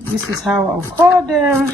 This is how I'll cut them.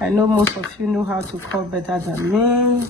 I know most of you know how to cut better than me.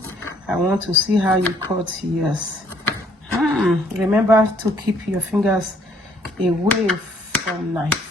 I want to see how you cut yours. Remember to keep your fingers away from knife.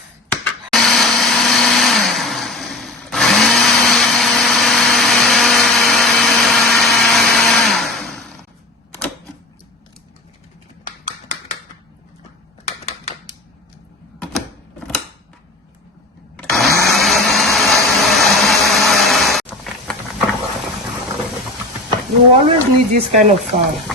You always need this kind of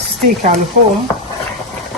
stick at home,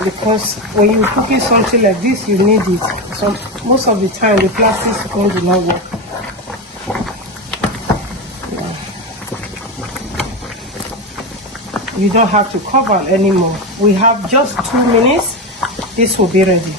because when you're cooking something like this, you need it. So most of the time, the plastic one do not work. You don't have to cover anymore. We have just 2 minutes. This will be ready.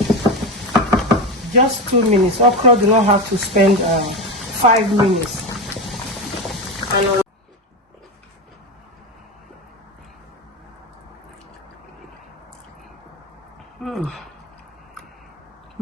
Just 2 minutes. Okra do not have to spend 5 minutes.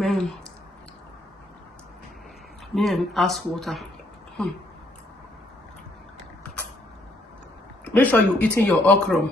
And man, ask water. Make sure you're eating your okra.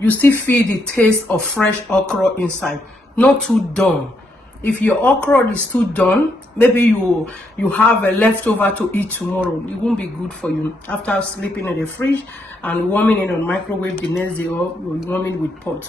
You still feel the taste of fresh okra inside, not too done. If your okra is too done, maybe you have a leftover to eat tomorrow. It won't be good for you. After sleeping in the fridge and warming it on microwave the next day, or you're warming with pot.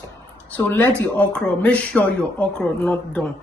So let the okra, make sure your okra not done.